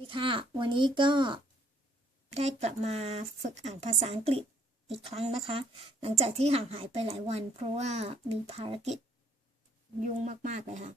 สวัสดีค่ะวันนี้ก็ได้กลับมาฝึกอ่านภาษาอังกฤษอีกครั้งนะคะหลังจากที่ห่างหายไปหลายวันเพราะว่ามีภารกิจยุ่งมากๆเลยค่ะ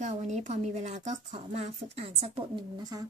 ก็วันนี้พอมีเวลาก็ขอมาฝึกอ่านสักบทหนึ่งนะคะ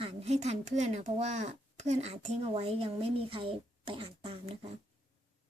อ่านให้ทันเพื่อนนะเพราะว่าเพื่อนอ่านทิ้งเอาไว้ยังไม่มีใครไปอ่านตามนะคะ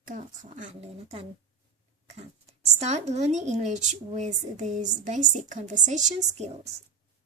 ก็ขออ่านเลยนะกันค่ะ Start learning English with these basic conversation skills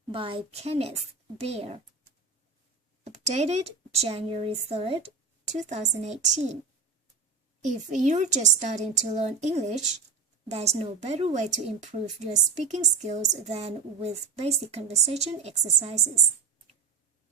by Kenneth Baer. Updated January 3rd, 2018. If you're just starting to learn English, there's no better way to improve your speaking skills than with basic conversation exercises.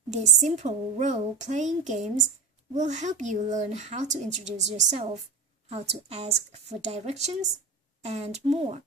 These simple role-playing games will help you learn how to introduce yourself, how to ask for directions, and more.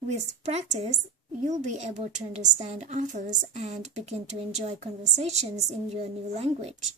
With practice, you'll be able to understand others and begin to enjoy conversations in your new language.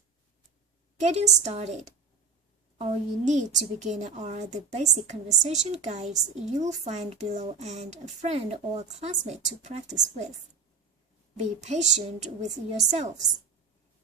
Getting started. All you need to begin are the basic conversation guides you'll find below and a friend or a classmate to practice with. Be patient with yourselves.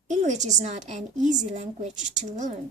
English is not an easy language to learn,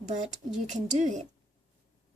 but you can do it.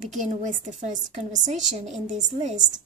Begin with the first conversation in this list,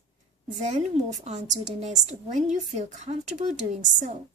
then move on to the next when you feel comfortable doing so.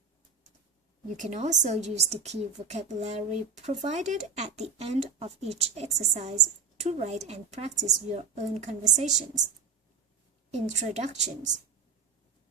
You can also use the key vocabulary provided at the end of each exercise to write and practice your own conversations. Introductions.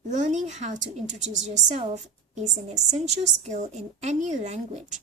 Learning how to introduce yourself is an essential skill in any language,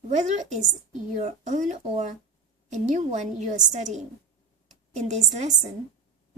whether it's your own or a new one you're studying. In this lesson,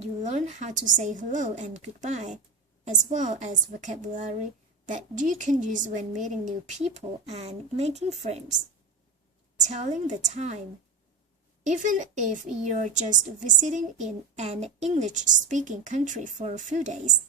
you learn how to say hello and goodbye, as well as vocabulary that you can use when meeting new people and making friends. Telling the time. Even if you're just visiting in an English-speaking country for a few days,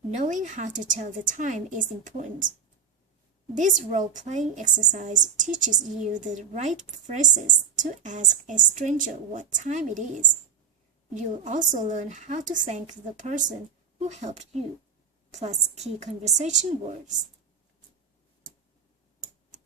knowing how to tell the time is important. This role-playing exercise teaches you the right phrases to ask a stranger what time it is. You'll also learn how to thank the person who helped you, plus key conversation words.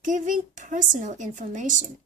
Giving personal information.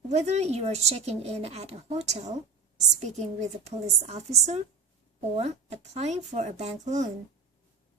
Whether you are checking in at a hotel, speaking with a police officer, or applying for a bank loan,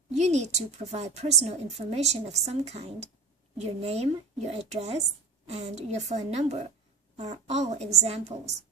you need to provide personal information of some kind. Your name, your address, and your phone number are all examples.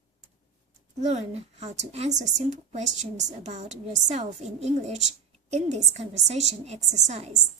Learn how to answer simple questions about yourself in English in this conversation exercise.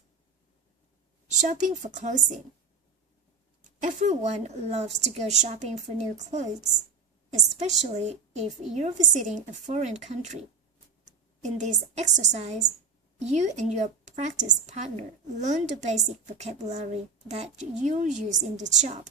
Shopping for clothing. Everyone loves to go shopping for new clothes, especially if you're visiting a foreign country. In this exercise, you and your practice partner learn the basic vocabulary that you'll use in the shop.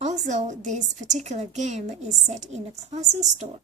Although this particular game is set in a clothing store,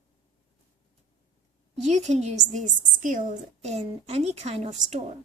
you can use these skills in any kind of store.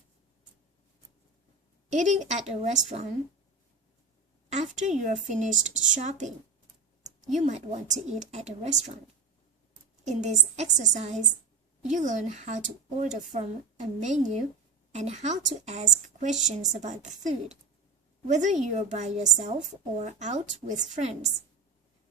Eating at a restaurant. After you're finished shopping, you might want to eat at a restaurant. In this exercise, you learn how to order from a menu and how to ask questions about the food, whether you're by yourself or out with friends.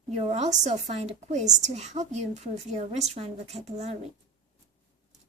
You'll also find a quiz to help you improve your restaurant vocabulary.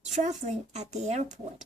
Traveling at the airport.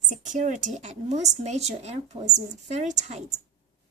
Security at most major airports is very tight,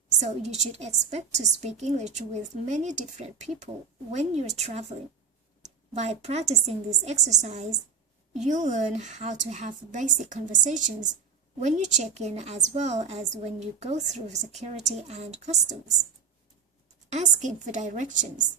so you should expect to speak English with many different people when you're traveling. By practicing this exercise, you'll learn how to have basic conversations when you check in as well as when you go through security and customs. Asking for directions.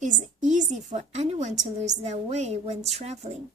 It's easy for anyone to lose their way when traveling,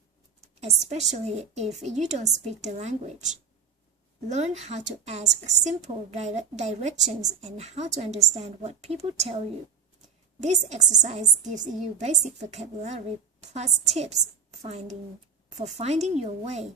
especially if you don't speak the language. Learn how to ask simple directions and how to understand what people tell you. This exercise gives you basic vocabulary plus tips for finding your way.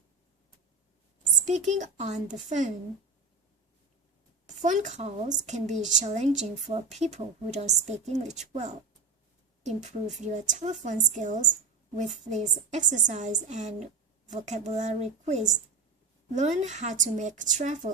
Speaking on the phone. Phone calls can be challenging for people who don't speak English well. Improve your telephone skills with this exercise and vocabulary quiz Learn how to make travel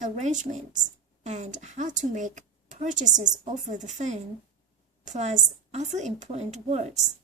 arrangements and how to make purchases over the phone, plus other important words.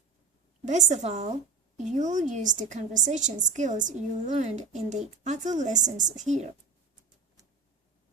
Best of all, you'll use the conversation skills you learned in the other lessons here.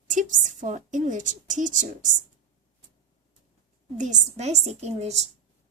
Tips for English teachers. These basic English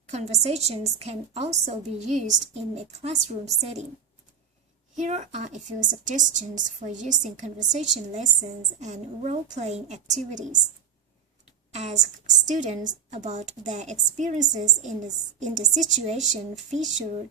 conversations can also be used in a classroom setting. Here are a few suggestions for using conversation lessons and role-playing activities. Ask students about their experiences in the situation featured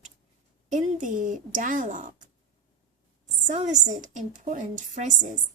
in the dialogue. Solicit important phrases,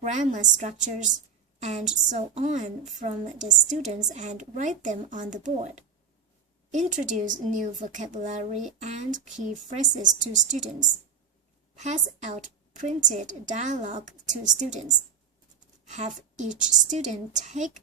grammar structures, and so on from the students and write them on the board. Introduce new vocabulary and key phrases to students. Pass out printed dialogue to students. Have each student take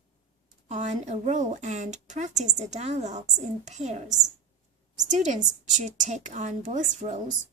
on a role and practice the dialogues in pairs. Students should take on both roles.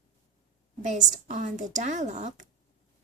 Based on the dialogue,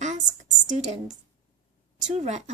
ask students to write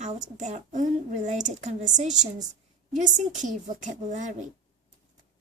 out their own related conversations using key vocabulary.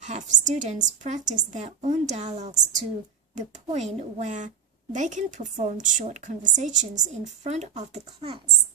Have students practice their own dialogues to the point where they can perform short conversations in front of the class.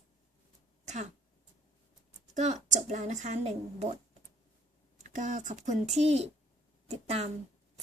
ค่ะ ก็จบแล้วนะคะ1 บท ก็ขอบคุณที่ติดตาม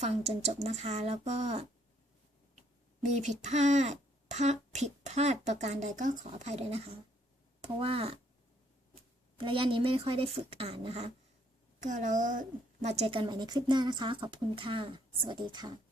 ฟังจนจบนะคะ แล้วก็มีผิดพลาดประการใดก็ขออภัยด้วยนะคะ เพราะว่าระยะนี้ไม่ค่อยได้ฝึกอ่านนะคะ ก็แล้วมาเจอกันใหม่ในคลิปหน้านะคะ ขอบคุณค่ะ สวัสดีค่ะ